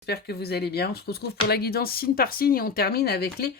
J'espère que vous allez bien. On se retrouve pour la guidance signe par signe et on termine avec les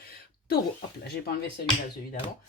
taureaux. Hop là, j'ai pas enlevé celui-là, celui d'avant.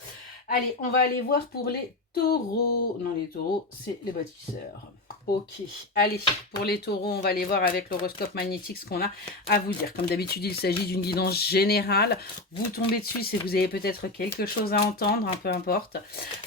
Allez, on va aller voir pour les taureaux. Non, les taureaux, c'est les bâtisseurs. Ok, allez, pour les taureaux, on va aller voir avec l'horoscope magnétique ce qu'on a à vous dire. Comme d'habitude, il s'agit d'une guidance générale. Vous tombez dessus, c'est que vous avez peut-être quelque chose à entendre, peu importe.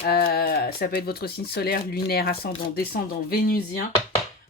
Ça peut être votre signe solaire, lunaire, ascendant, descendant, vénusien.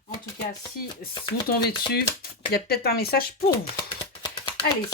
En tout cas, si vous tombez dessus, il y a peut-être un message pour vous. Allez,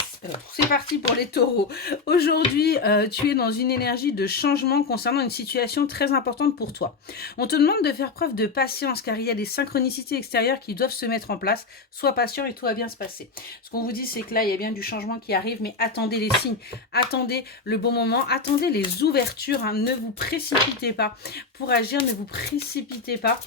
c'est parti pour les taureaux. Aujourd'hui, tu es dans une énergie de changement concernant une situation très importante pour toi. On te demande de faire preuve de patience car il y a des synchronicités extérieures qui doivent se mettre en place. Sois patient et tout va bien se passer. Ce qu'on vous dit, c'est que là, il y a bien du changement qui arrive, mais attendez les signes, attendez le bon moment, attendez les ouvertures, hein. Ne vous précipitez pas pour agir, ne vous précipitez pas.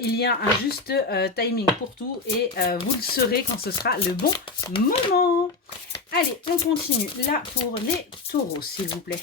Il y a un juste timing pour tout et vous le saurez quand ce sera le bon moment. Allez, on continue. Là, pour les taureaux, s'il vous plaît.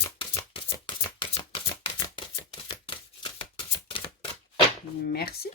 Merci.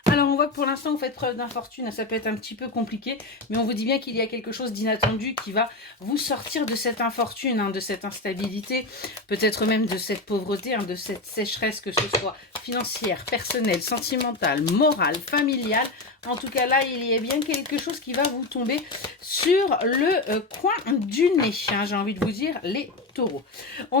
Alors, on voit que pour l'instant, vous faites preuve d'infortune. Ça peut être un petit peu compliqué, mais on vous dit bien qu'il y a quelque chose d'inattendu qui va vous sortir de cette infortune, hein, de cette instabilité, peut-être même de cette pauvreté, hein, de cette sécheresse, que ce soit financière, personnelle, sentimentale, morale, familiale. En tout cas, là, il y a bien quelque chose qui va vous tomber sur le coin du nez, hein, j'ai envie de vous dire, les taureaux. On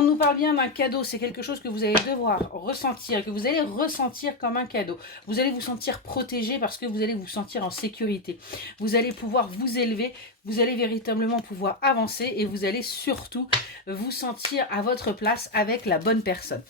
nous parle bien d'un cadeau, c'est quelque chose que vous allez devoir ressentir, que vous allez ressentir comme un cadeau. Vous allez vous sentir protégé parce que vous allez vous sentir en sécurité. Vous allez pouvoir vous élever, vous allez véritablement pouvoir avancer et vous allez surtout vous sentir à votre place avec la bonne personne.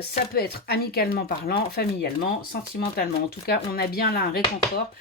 Ça peut être amicalement parlant, familialement, sentimentalement. En tout cas, on a bien là un réconfort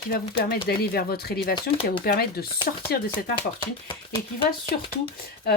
qui va vous permettre d'aller vers votre élévation, qui va vous permettre de sortir de cette infortune et qui va surtout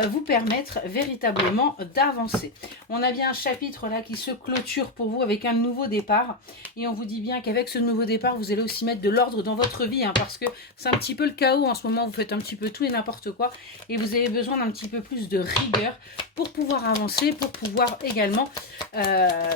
vous permettre véritablement d'avancer. On a bien un chapitre là qui se clôture pour vous avec un nouveau départ et on vous dit bien qu'avec ce nouveau départ, vous allez aussi mettre de l'ordre dans votre vie, hein, parce que c'est un petit peu le chaos en ce moment, vous faites un petit peu tout et n'importe quoi et vous avez besoin d'un petit peu plus de rigueur pour pouvoir avancer, pour pouvoir également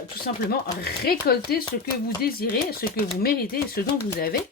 tout simplement récolter ce que vous désirez, ce que vous méritez et ce dont vous avez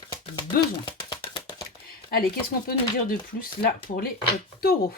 besoin. Allez, qu'est-ce qu'on peut nous dire de plus là pour les taureaux?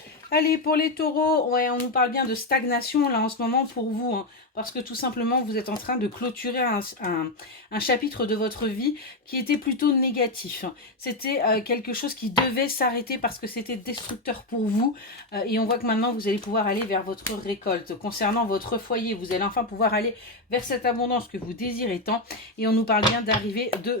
Allez, pour les taureaux, ouais, on nous parle bien de stagnation là en ce moment pour vous, hein, parce que tout simplement vous êtes en train de clôturer un chapitre de votre vie qui était plutôt négatif. C'était quelque chose qui devait s'arrêter parce que c'était destructeur pour vous et on voit que maintenant vous allez pouvoir aller vers votre récolte. Concernant votre foyer, vous allez enfin pouvoir aller vers cette abondance que vous désirez tant et on nous parle bien d'arriver de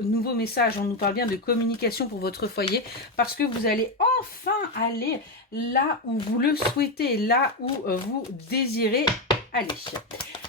nouveaux messages, on nous parle bien de communication pour votre foyer parce que vous allez enfin aller là où vous le souhaitez, là où vous désirez aller.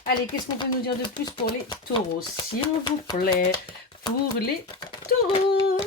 Allez, qu'est-ce qu'on peut nous dire de plus pour les taureaux, s'il vous plaît? Pour les taureaux.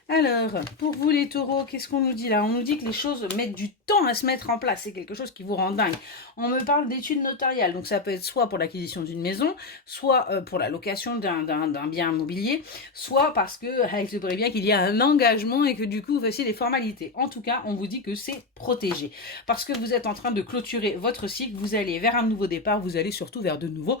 Alors, pour vous les taureaux, qu'est-ce qu'on nous dit là? On nous dit que les choses mettent du temps à se mettre en place. C'est quelque chose qui vous rend dingue. On me parle d'études notariales. Donc ça peut être soit pour l'acquisition d'une maison, soit pour la location d'un bien immobilier, soit parce que il se pourrait bien qu'il y a un engagement et que du coup, voici les formalités. En tout cas, on vous dit que c'est protégé. Parce que vous êtes en train de clôturer votre cycle, vous allez vers un nouveau départ, vous allez surtout vers de nouveaux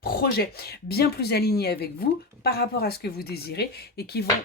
projets bien plus alignés avec vous par rapport à ce que vous désirez et qui va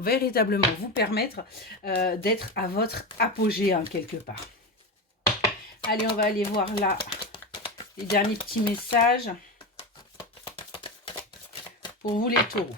véritablement vous permettre d'être à votre apogée, hein, quelque part. Allez, on va aller voir là les derniers petits messages pour vous les taureaux.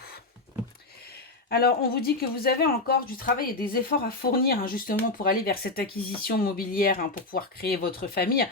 Alors, on vous dit que vous avez encore du travail et des efforts à fournir, hein, justement, pour aller vers cette acquisition mobilière, hein, pour pouvoir créer votre famille.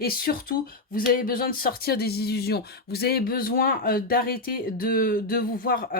Et surtout, vous avez besoin de sortir des illusions. Vous avez besoin d'arrêter de vous voir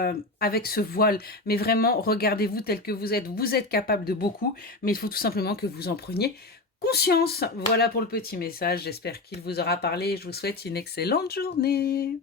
avec ce voile. Mais vraiment, regardez-vous tel que vous êtes. Vous êtes capable de beaucoup, mais il faut tout simplement que vous en preniez conscience. Voilà pour le petit message. J'espère qu'il vous aura parlé. Je vous souhaite une excellente journée.